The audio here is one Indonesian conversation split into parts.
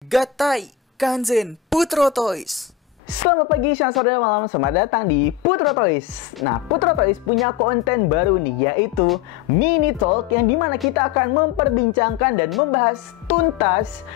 Gatai, Kanzen, Putro Toys. Selamat pagi, siang, sore, dan malam. Selamat datang di Putro Toys. Nah, Putro Toys punya konten baru nih, yaitu Mini Talk, yang dimana kita akan memperbincangkan dan membahas tuntas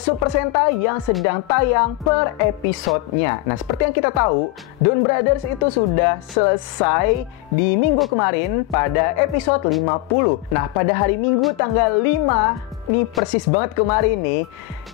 Super Sentai yang sedang tayang per episodenya. Nah, seperti yang kita tahu, Don Brothers itu sudah selesai di minggu kemarin pada episode 50. Nah, pada hari Minggu tanggal 5, nih persis banget kemarin nih,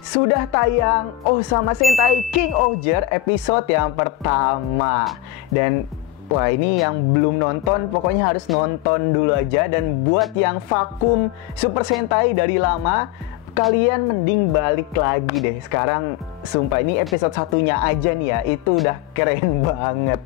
sudah tayang Osama Sentai King Ohger episode yang pertama. Dan wah, ini yang belum nonton pokoknya harus nonton dulu aja. Dan buat yang vakum Super Sentai dari lama, kalian mending balik lagi deh. Sekarang sumpah ini episode satunya aja nih ya, itu udah keren banget.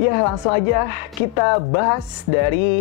Ya, langsung aja kita bahas dari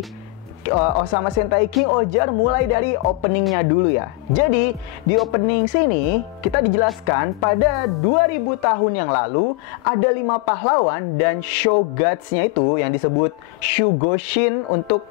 Osama Sentai King Ohger, mulai dari openingnya dulu ya. Jadi di opening sini kita dijelaskan pada 2000 tahun yang lalu ada 5 pahlawan dan shoguns-nya itu yang disebut Shugoshin untuk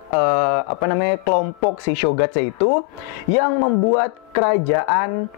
kelompok si shoguns itu yang membuat kerajaan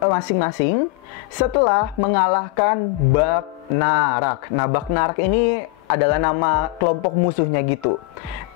masing-masing setelah mengalahkan Bagnarak. Nah, Bagnarak ini adalah nama kelompok musuhnya gitu.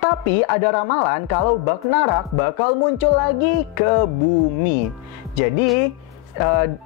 Tapi ada ramalan kalau Bagnarak bakal muncul lagi ke bumi. Jadi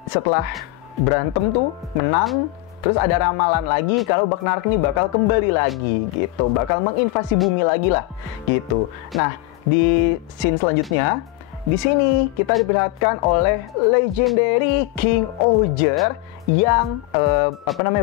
setelah berantem tuh menang, terus ada ramalan lagi kalau Bagnarak ini bakal kembali lagi gitu, bakal menginvasi bumi lagi lah gitu. Nah, di scene selanjutnya di sini kita diperlihatkan oleh legendary King Ohger yang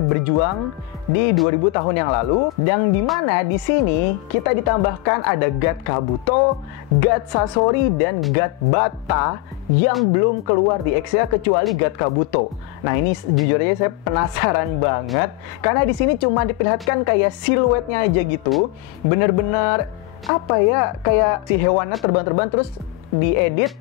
berjuang di 2000 tahun yang lalu, yang dimana di sini kita ditambahkan ada God Kabuto, God Sasori, dan God Bata yang belum keluar di X ya, kecuali God Kabuto. Nah, ini jujur aja saya penasaran banget karena di sini cuma diperlihatkan kayak siluetnya aja gitu, bener-bener apa ya, kayak si hewannya terbang-terbang terus diedit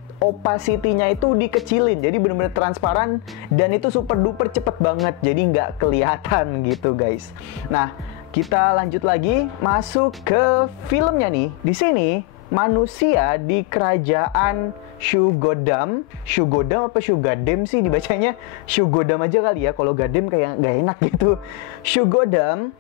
opacity-nya itu dikecilin, jadi bener-bener transparan dan itu super duper cepet banget, jadi nggak kelihatan gitu guys. Nah, kita lanjut lagi masuk ke filmnya nih. Di sini manusia di kerajaan Shugodam apa Shugadem sih dibacanya? Shugodam aja kali ya, kalau Gadem kayak nggak enak gitu. Shugodam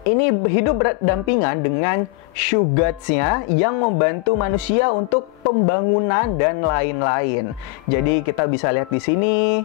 ini hidup berdampingan dengan shoguns-nya yang membantu manusia untuk pembangunan dan lain-lain. Jadi kita bisa lihat di sini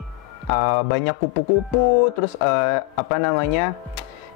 banyak kupu-kupu, terus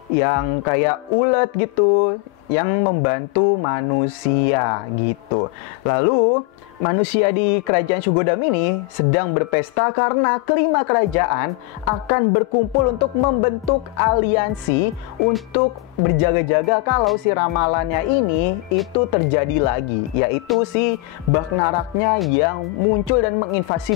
yang kayak ulet gitu yang membantu manusia gitu. Lalu manusia di kerajaan Shugodam ini sedang berpesta karena kelima kerajaan akan berkumpul untuk membentuk aliansi untuk berjaga-jaga kalau si ramalannya ini itu terjadi lagi, yaitu si Bagnaraknya yang muncul dan menginvasi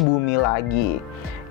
bumi lagi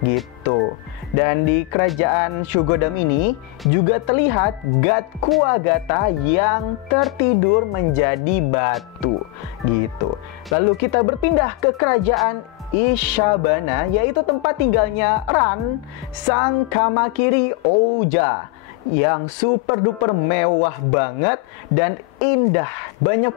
gitu. Dan di kerajaan Shugodam ini juga terlihat God Kuwagata yang tertidur menjadi batu gitu. Lalu kita berpindah ke kerajaan Ishabana, yaitu tempat tinggalnya Ran, sang Kamakiri Ouja, yang super duper mewah banget dan indah. Banyak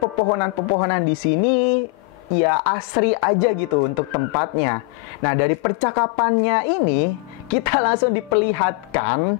pepohonan-pepohonan di sini, ya asri aja gitu untuk tempatnya. Nah, dari percakapannya ini kita langsung diperlihatkan,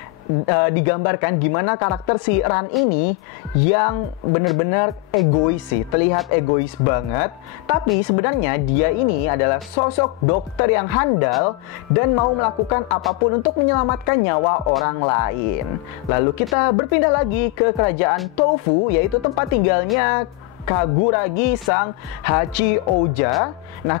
digambarkan gimana karakter si Ran ini yang bener-bener egois sih, terlihat egois banget. Tapi sebenarnya dia ini adalah sosok dokter yang handal dan mau melakukan apapun untuk menyelamatkan nyawa orang lain. Lalu kita berpindah lagi ke kerajaan Tofu, yaitu tempat tinggalnya Kaguragi sang Hachioja. Nah,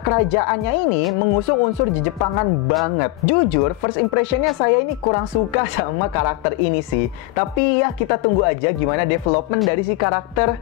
kerajaannya ini mengusung unsur Jepangan banget. Jujur, first impressionnya saya ini kurang suka sama karakter ini sih. Tapi ya kita tunggu aja gimana development dari si karakter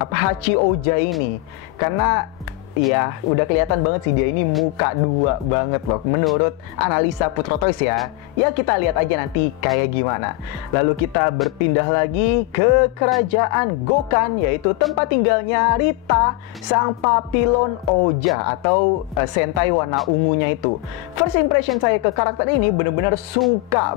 Hachioja ini. Karena ya udah kelihatan banget sih dia ini muka dua banget loh menurut analisa Putro Toys ya. Ya kita lihat aja nanti kayak gimana. Lalu kita berpindah lagi ke kerajaan Gokan, yaitu tempat tinggalnya Rita sang Papillon Oja atau Sentai warna ungunya itu. First impression saya ke karakter ini bener-bener suka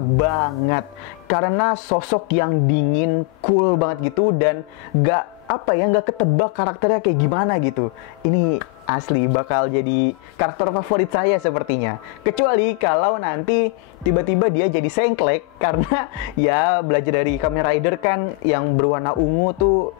banget karena sosok yang dingin, cool banget gitu dan gak apa ya, nggak ketebak karakternya kayak gimana gitu. Ini asli bakal jadi karakter favorit saya sepertinya. Kecuali kalau nanti tiba-tiba dia jadi sengklek karena ya belajar dari Kamen Rider kan yang berwarna ungu tuh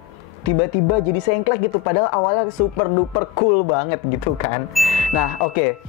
tiba-tiba jadi sengklek gitu, padahal awalnya super duper cool banget gitu kan. Nah, oke.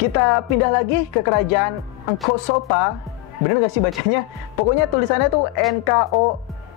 Kita pindah lagi ke kerajaan Nkosopa. Bener nggak sih bacanya? Pokoknya tulisannya tuh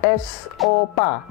Nkosopa.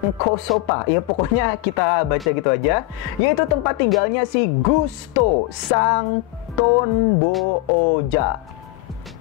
Nkosopa, ya pokoknya kita baca gitu aja. Yaitu tempat tinggalnya si Gusto sang Tonbooja.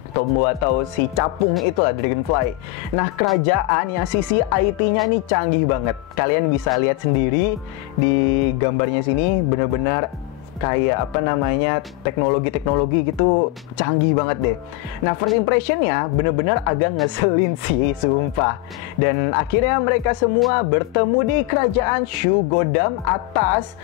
Tombo atau si capung itulah, Dragonfly. Nah, kerajaan yang sisi IT-nya nih canggih banget. Kalian bisa lihat sendiri di gambarnya sini, bener-bener kayak apa namanya, teknologi gitu canggih banget deh. Nah, first impressionnya bener-bener agak ngeselin sih, sumpah. Dan akhirnya mereka semua bertemu di kerajaan Shugodam atas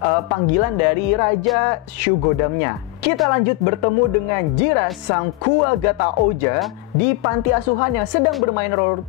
panggilan dari Raja Shugodamnya. Kita lanjut bertemu dengan Jira sang Kuwagata Oja di panti asuhan yang sedang bermain role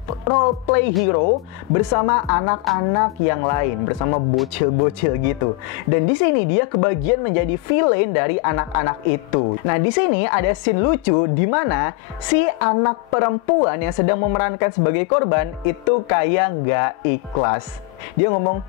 play hero bersama anak-anak yang lain, bersama bocil-bocil gitu. Dan di sini dia kebagian menjadi villain dari anak-anak itu. Nah, di sini ada scene lucu di mana si anak perempuan yang sedang memerankan sebagai korban itu kayak nggak ikhlas. Dia ngomong,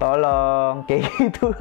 tolong, kayak gitu.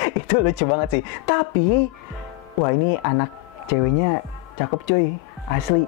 Itu lucu banget sih. Tapi wah, ini anak ceweknya cakep cuy, asli.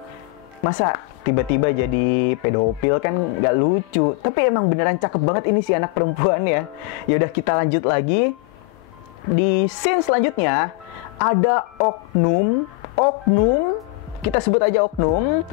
Masa tiba-tiba jadi pedofil kan nggak lucu. Tapi emang beneran cakep banget ini si anak perempuan ya. Yaudah, kita lanjut lagi. Di scene selanjutnya ada oknum, kita sebut aja oknum,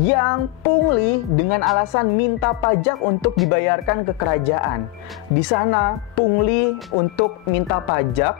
yang pungli dengan alasan minta pajak untuk dibayarkan ke kerajaan. Di sana pungli untuk minta pajak,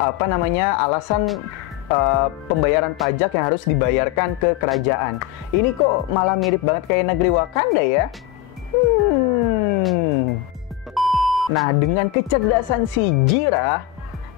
apa namanya, alasan pembayaran pajak yang harus dibayarkan ke kerajaan. Ini kok malah mirip banget kayak negeri Wakanda ya? Nah, dengan kecerdasan si Jira,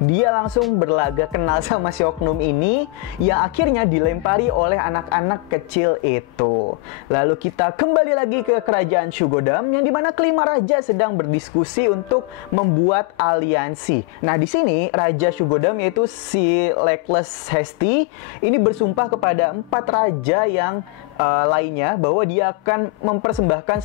dia langsung berlagak kenal sama si oknum ini yang akhirnya dilempari oleh anak-anak kecil itu. Lalu kita kembali lagi ke kerajaan Shugodam yang dimana kelima raja sedang berdiskusi untuk membuat aliansi. Nah, di sini Raja Shugodam yaitu si Legless Hesti ini bersumpah kepada 4 raja yang lainnya bahwa dia akan mempersembahkan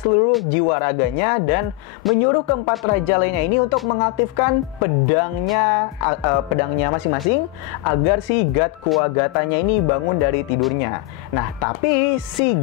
seluruh jiwa raganya dan menyuruh keempat raja lainnya ini untuk mengaktifkan pedangnya masing-masing agar si God Kuwagatanya ini bangun dari tidurnya. Nah, tapi si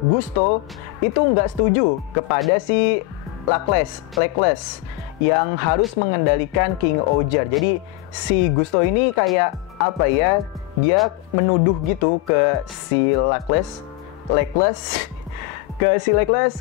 Gusto itu nggak setuju kepada si Legless yang harus mengendalikan King Ojar. Jadi si Gusto ini kayak apa ya, dia menuduh gitu ke si Legless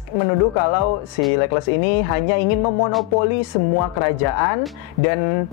menuduh kalau si Legless ini hanya ingin memonopoli semua kerajaan dan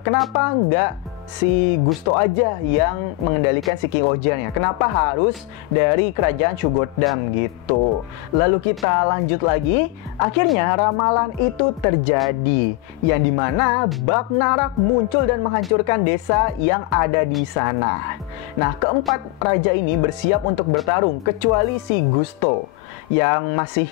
kenapa nggak si Gusto aja yang mengendalikan si King Ojarnya? Kenapa harus dari kerajaan Shugodam gitu? Lalu kita lanjut lagi. Akhirnya ramalan itu terjadi, yang dimana Bagnarak muncul dan menghancurkan desa yang ada di sana. Nah, keempat raja ini bersiap untuk bertarung, kecuali si Gusto yang masih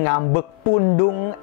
ngambek pundung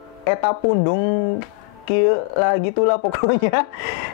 lah gitulah pokoknya.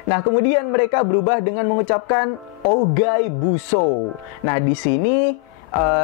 Nah, kemudian mereka berubah dengan mengucapkan Ogai Buso. Nah, di sini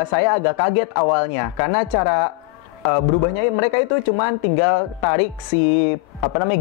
saya agak kaget awalnya karena cara berubahnya mereka itu cuman tinggal tarik si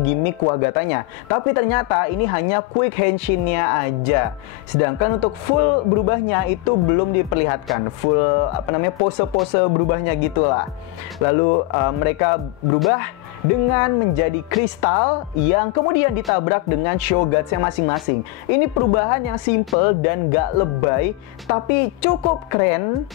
gimmick Kuwagatanya. Tapi ternyata ini hanya quick henshin-nya aja. Sedangkan untuk full berubahnya itu belum diperlihatkan. Full pose-pose berubahnya gitulah. Lalu mereka berubah dengan menjadi kristal yang kemudian ditabrak dengan Shogutsnya masing-masing. Ini perubahan yang simple dan gak lebay, tapi cukup keren.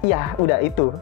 Ya, udah itu.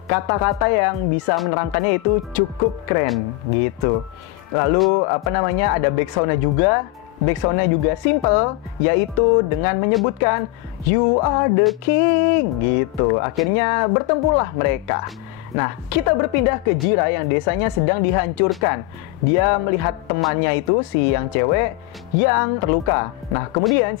Kata-kata yang bisa menerangkannya itu cukup keren gitu. Lalu ada backsound-nya juga. Backsound-nya juga simple, yaitu dengan menyebutkan "You are the king" gitu. Akhirnya bertempurlah mereka. Nah, kita berpindah ke Jira yang desanya sedang dihancurkan. Dia melihat temannya itu, si yang cewek, yang terluka. Nah, kemudian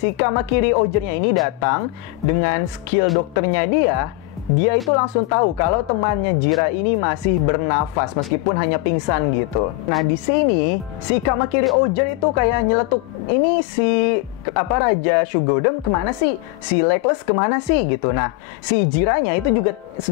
si Kamakiri Ojarnya ini datang dengan skill dokternya dia dia itu langsung tahu kalau temannya Jirah ini masih bernafas meskipun hanya pingsan gitu. Nah, di sini si Kamakiri Oger itu kayak nyeletuk, ini si Raja Shugodam kemana sih? Si Legless kemana sih gitu. Nah, si Jirahnya itu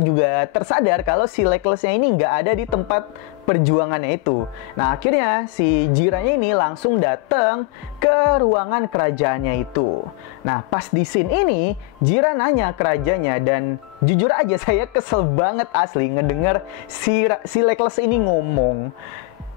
juga tersadar kalau si Leglessnya ini nggak ada di tempat perjuangannya itu. Nah, akhirnya si Jirahnya ini langsung datang ke ruangan kerajaannya itu. Nah, pas di scene ini Jirah nanya ke rajanya, dan jujur aja saya kesel banget asli ngedenger si Legless ini ngomong.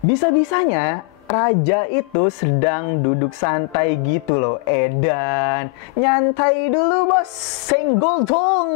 Bisa-bisanya raja itu sedang duduk santai gitu loh, edan, nyantai dulu bos, senggol dong.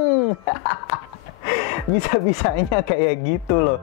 Bisa-bisanya kayak gitu loh.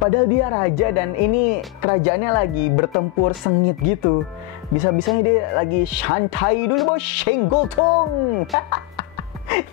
Padahal dia raja dan ini kerajaannya lagi bertempur sengit gitu. Bisa-bisanya dia lagi santai dulu bos, senggol dong.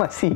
Masih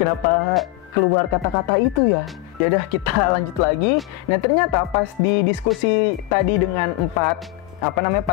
kenapa keluar kata-kata itu ya? Ya udah, kita lanjut lagi. Nah, ternyata pas di diskusi tadi dengan empat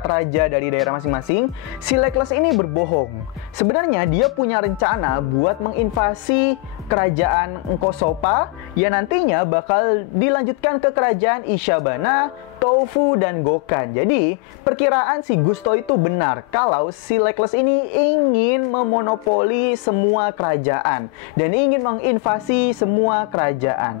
raja dari daerah masing-masing, si Legless ini berbohong. Sebenarnya dia punya rencana buat menginvasi kerajaan Kosopa yang nantinya bakal dilanjutkan ke kerajaan Ishabana, Tofu, dan Gokan. Jadi, perkiraan si Gusto itu benar kalau si Legless ini ingin memonopoli semua kerajaan dan ingin menginvasi semua kerajaan.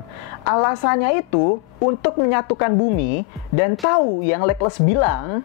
Alasannya itu untuk menyatukan bumi, dan tahu yang Legless bilang,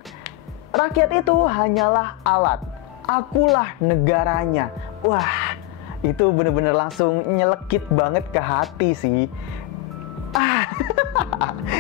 rakyat itu hanyalah alat, akulah negaranya. Wah, itu bener-bener langsung nyelekit banget ke hati sih.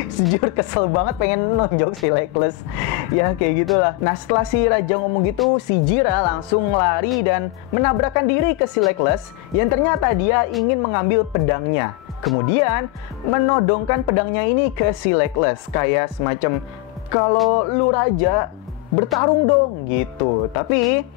Sejujur kesel banget pengen nonjok si Legless. Ya kayak gitulah. Nah, setelah si raja ngomong gitu, si Jirah langsung lari dan menabrakkan diri ke si Legless yang ternyata dia ingin mengambil pedangnya. Kemudian menodongkan pedangnya ini ke si Legless, kayak semacam, kalau lu raja bertarung dong gitu. Tapi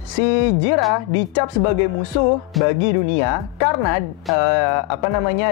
si Jirah dicap sebagai musuh bagi dunia karena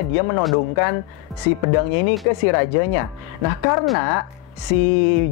dia menodongkan si pedangnya ini ke si rajanya. Nah, karena si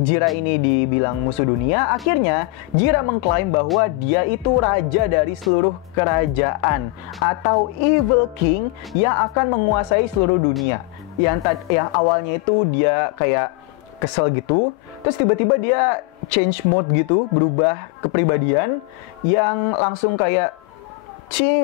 Jirah ini dibilang musuh dunia, akhirnya Jirah mengklaim bahwa dia itu raja dari seluruh kerajaan atau Evil King yang akan menguasai seluruh dunia. Yang awalnya itu dia kayak kesel gitu, terus tiba-tiba dia change mode gitu, berubah kepribadian yang langsung kayak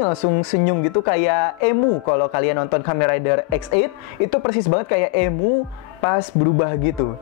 langsung senyum gitu, kayak Emu. Kalau kalian nonton Kamen Rider X8 itu persis banget kayak Emu pas berubah gitu.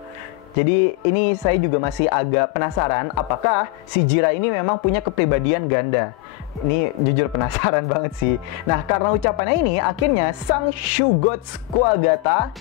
Jadi ini saya juga masih agak penasaran apakah si Jirah ini memang punya kepribadian ganda. Ini jujur penasaran banget sih. Nah, karena ucapannya ini akhirnya sang Shugots Kuagatanya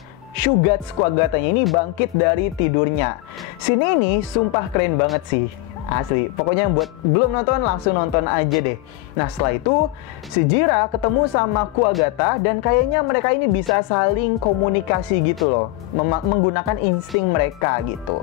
ini bangkit dari tidurnya. Scene ini sumpah keren banget sih. Asli, pokoknya buat belum nonton langsung nonton aja deh. Nah, setelah itu si Jirah ketemu sama Kuwagata dan kayaknya mereka ini bisa saling komunikasi gitu loh, menggunakan insting mereka gitu.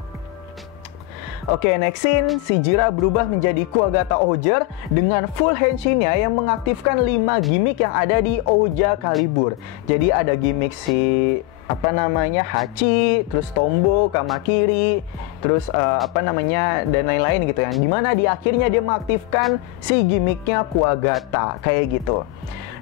Oke, next scene, si Jirah berubah menjadi Kuwagata Oger dengan full henshin-nya yang mengaktifkan 5 gimmick yang ada di Oja Calibur. Jadi ada gimmick si Hachi, terus Tombo, Kamakiri, terus dan lain-lain gitu, yang dimana di akhirnya dia mengaktifkan si gimmicknya Kuwagata kayak gitu.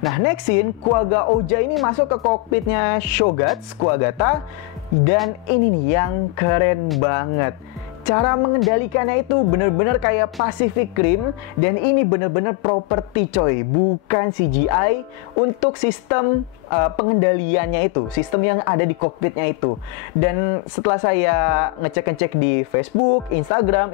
Nah, next scene, Kuwaga Oja ini masuk ke kokpitnya Shoguts Kuwagata, dan ini nih yang keren banget. Cara mengendalikannya itu bener-bener kayak Pacific Rim, dan ini bener-bener properti coy, bukan CGI untuk sistem pengendaliannya itu, sistem yang ada di kokpitnya itu. Dan setelah saya ngecek-ngecek di Facebook, Instagram,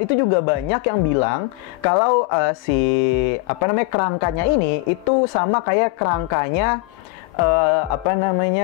itu juga banyak yang bilang kalau kerangkanya ini itu sama kayak kerangkanya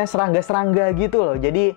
serangga-serangga gitu loh. Jadi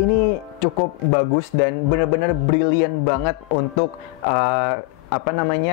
ini cukup bagus dan bener-bener brilian banget untuk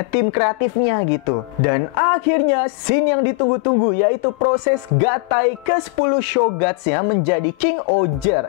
tim kreatifnya gitu. Dan akhirnya scene yang ditunggu-tunggu, yaitu proses Gatai ke-10 Shoguts-nya menjadi King Oger.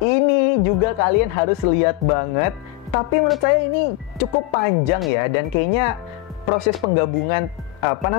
Ini juga kalian harus lihat banget. Tapi menurut saya ini cukup panjang ya, dan kayaknya proses penggabungan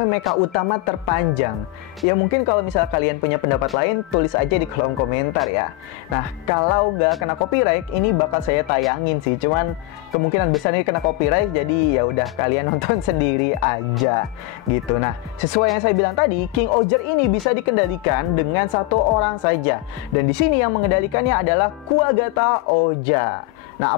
mecha utama terpanjang. Ya mungkin kalau misalnya kalian punya pendapat lain, tulis aja di kolom komentar ya. Nah, kalau nggak kena copyright, ini bakal saya tayangin sih. Cuman kemungkinan besar ini kena copyright, jadi ya udah kalian nonton sendiri aja gitu. Nah, sesuai yang saya bilang tadi, King Ohger ini bisa dikendalikan dengan satu orang saja. Dan di sini yang mengendalikannya adalah Kuwagata Ohja. Nah,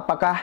apakah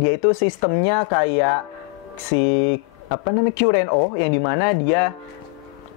dia itu sistemnya kayak si Kyuren-Oh yang dimana dia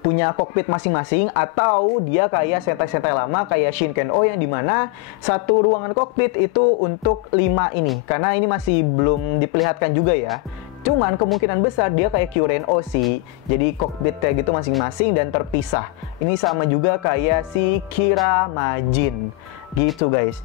punya kokpit masing-masing, atau dia kayak Sentai-Sentai lama kayak Shinken-Oh yang dimana satu ruangan kokpit itu untuk 5 ini, karena ini masih belum diperlihatkan juga ya. Cuman kemungkinan besar dia kayak Kyuren-Oh sih, jadi kokpitnya gitu masing-masing dan terpisah. Ini sama juga kayak si Kira Majin gitu guys.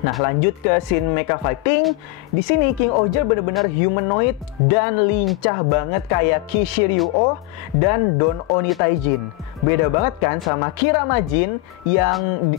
Nah, lanjut ke scene mecha fighting. Di sini King Ohger benar-benar humanoid dan lincah banget kayak Kishiryu-Oh dan Don Oni Taijin. Beda banget kan sama Kira Majin yang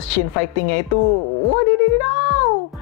scene fightingnya itu wadididaw.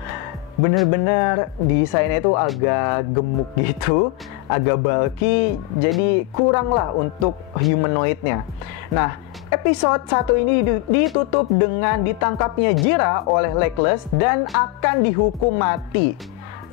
Bener-bener desainnya itu agak gemuk gitu, agak bulky, jadi kurang lah untuk humanoidnya. Nah, episode 1 ini ditutup dengan ditangkapnya Jira oleh Legless dan akan dihukum mati.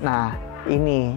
Nah, ini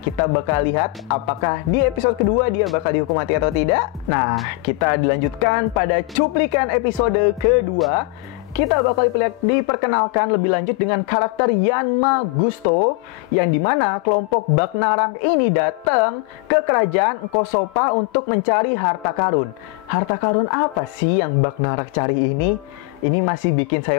kita bakal lihat apakah di episode kedua dia bakal dihukum mati atau tidak. Nah, kita dilanjutkan pada cuplikan episode kedua. Kita bakal diperkenalkan lebih lanjut dengan karakter Yanma Gusto, yang dimana kelompok Bagnarang ini datang ke kerajaan Kosopa untuk mencari harta karun. Harta karun apa sih yang Bagnarang cari ini? Ini masih bikin saya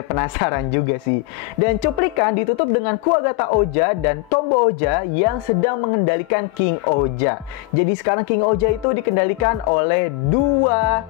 penasaran juga sih. Dan cuplikan ditutup dengan Kuwagata Ohja dan Tombo Ohja yang sedang mengendalikan King Ohja. Jadi sekarang King Ohja itu dikendalikan oleh dua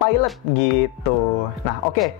pilot gitu. Nah, oke.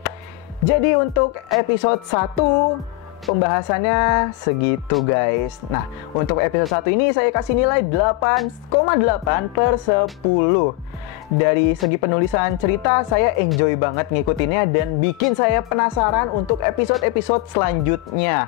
Jadi untuk episode 1 pembahasannya segitu guys. Nah, untuk episode 1 ini saya kasih nilai 8,8/10. Dari segi penulisan cerita, saya enjoy banget ngikutinnya dan bikin saya penasaran untuk episode-episode selanjutnya.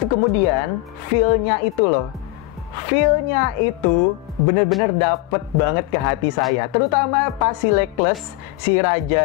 Kemudian, feel-nya itu bener-bener dapet banget ke hati saya. Terutama pas si Legless, si Raja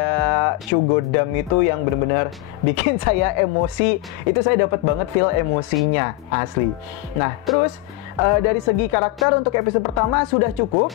Shugodam itu yang bener-bener bikin saya emosi. Itu saya dapet banget feel emosinya, asli. Nah, terus dari segi karakter untuk episode pertama sudah cukup.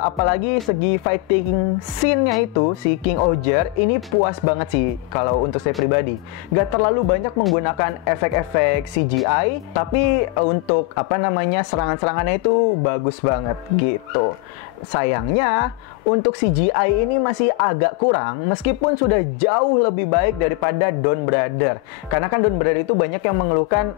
Apalagi segi fighting scene-nya itu, si King Ohger ini puas banget sih kalau untuk saya pribadi. Gak terlalu banyak menggunakan efek-efek CGI, tapi untuk serangan-serangannya itu bagus banget gitu. Sayangnya untuk CGI ini masih agak kurang, meskipun sudah jauh lebih baik daripada Don Brother. Karena kan Don Brother itu banyak yang mengeluhkan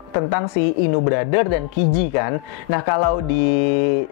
tentang si Inu Brother dan Kiji kan. Nah, kalau di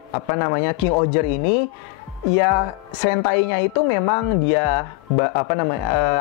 King Ohger ini ya Sentai-nya itu memang dia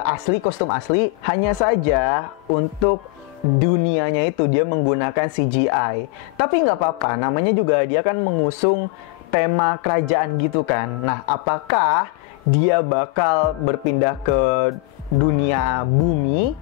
asli, kostum asli, hanya saja untuk dunianya itu dia menggunakan CGI. Tapi nggak apa-apa, namanya juga dia kan mengusung tema kerajaan gitu kan. Nah, apakah dia bakal berpindah ke dunia bumi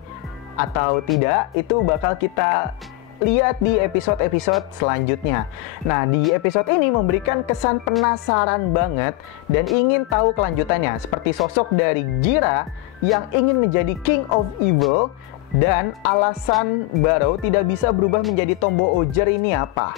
atau tidak? Itu bakal kita lihat di episode-episode selanjutnya. Nah, di episode ini memberikan kesan penasaran banget dan ingin tahu kelanjutannya. Seperti sosok dari Jira yang ingin menjadi King of Evil dan alasan Barou tidak bisa berubah menjadi Tombo Ohger ini apa?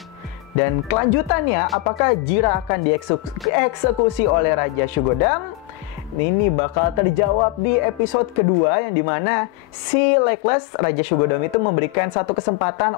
Dan kelanjutannya, apakah Jira akan dieksekusi oleh Raja Shugodam? Ini bakal terjawab di episode kedua, yang dimana si Legless, Raja Shugodam itu memberikan satu kesempatan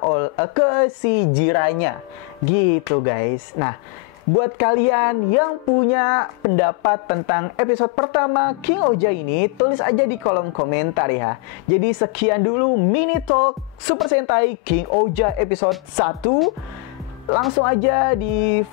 ke si Jiranya. Gitu guys. Nah, buat kalian yang punya pendapat tentang episode pertama King Ohja ini, tulis aja di kolom komentar ya. Jadi sekian dulu mini talk Super Sentai King Ohja episode 1. Langsung aja di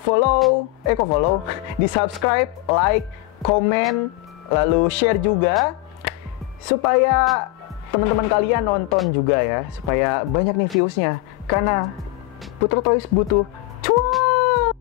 di subscribe, like, komen, lalu share juga supaya teman-teman kalian nonton juga ya, supaya banyak nih viewsnya, karena Putra Toys butuh cuan.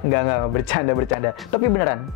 Enggak, bercanda, tapi beneran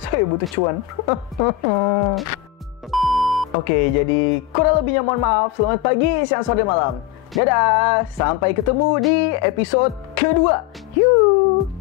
saya butuh cuan. Oke, jadi kurang lebihnya mohon maaf. Selamat pagi, siang, sore, malam. Dadah, sampai ketemu di episode kedua. Yuh.